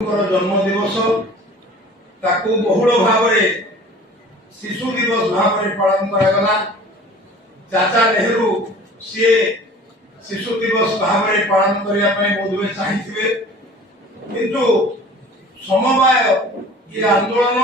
जन्म दिवस ताकू बहुल भाव शिशु दिवस भाव पालन करागला। चाचा नेहरू सी शिशु दिवस भाव पालन करने बोधवे चाहिए किंतु समवाय ये आंदोलन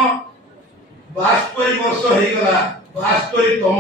72 वर्ष होगला 72तम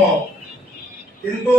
किंतु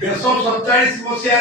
1947 मसीह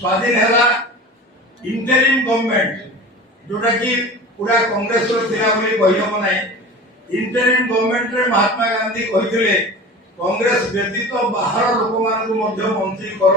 स्वाधीन है इंटरिम गवर्नमेंट जोटा कि पूरा कांग्रेस कहब ना इंटरिम गवर्नमेंट रे महात्मा गांधी कहते कांग्रेस व्यतीत बाहर लोक मंत्री कर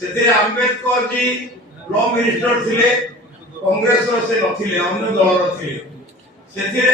से आंबेडकर जी लॉ मिनिस्टर थिले कांग्रेस से नथिले अन्य दलर थिले से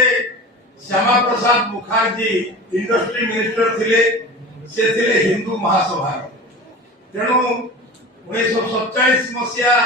श्यामा प्रसाद मुखर्जी इंडस्ट्री मिनिस्टर थिले से थिले हिंदू महासभा तेणु 1947 मसीहा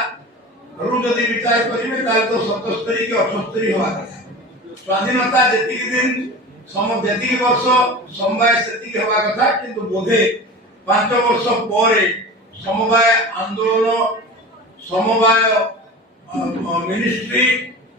जदि विचार करेंगे तो 77 कि 78 हवा कथा स्वाधीनता जी दिन जी वर्ष समवाय से हवा कथा किंतु बोधे 5 वर्ष पर समवाय आंदोलन समवाय मिनिस्ट्री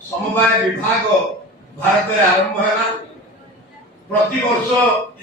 समवाय विभाग भारत में आरंभ है। प्रति वर्ष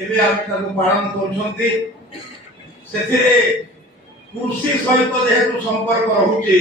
एवं पालन कर कृषि सहित जेहेतु संपर्क रोचे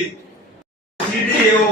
सीडीओ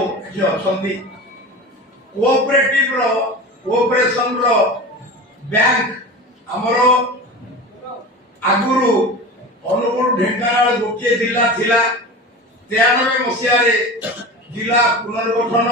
कोऑपरेटिव कोऑपरेशन बैंक आमर आगुरु अनुगुण ढेंकानाल गोटे जिला थिला 93 मसीह जिला पुनर्गठन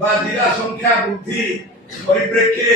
बा जिला संख्या वृद्धि परिप्रेक्षी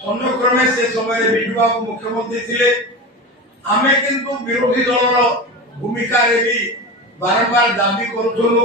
संक्रमे से समय विजु बाबू मुख्यमंत्री थिले आमे किंतु विरोधी दलर भूमिका रे भी बारंबार दाबी करूथलु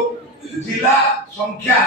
जिला संख्या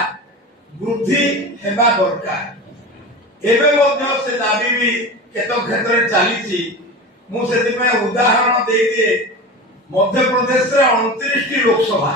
वृद्धि हेबा दरकार एबे मध्य से दाबी भी केतो क्षेत्र में चली मु सेति में उदाहरण दे दिए मध्य प्रदेश रे 29 लोकसभा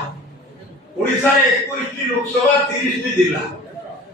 ओडिसा रे 21 लोकसभा 30 जिला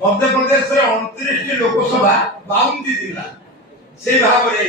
मध्य प्रदेश रे 29 लोकसभा 52 जिला से भाव रे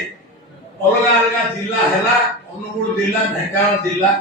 अलग अलग जिला हैला अनुगुण जिला ढेंकानाल जिला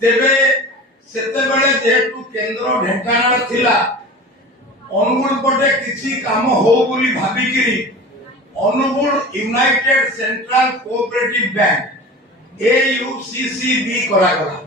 तेबे सेते बेले जेहेतु केंद्र ढेंकानाल थिला अनुगुण पटे किछि काम हो बोली भाबी किरी अनुगुण united central cooperative bank AUCCB करा गला।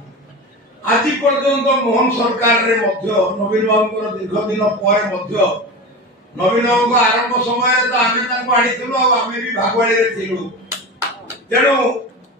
आज पर्यंत मोहन सरकार रे मध्य नवीन बाबूर दीर्घ दिन पर मध्य नवीन बाबू आरंभ समय तो आमे तांको आनिथिलु आ आमे भी भागवाड़ी रे थिलु तेणु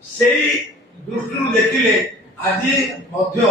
सेही दृष्टि देखिले आज मध्य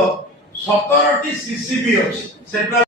17टी CCB अछि सेंट्रल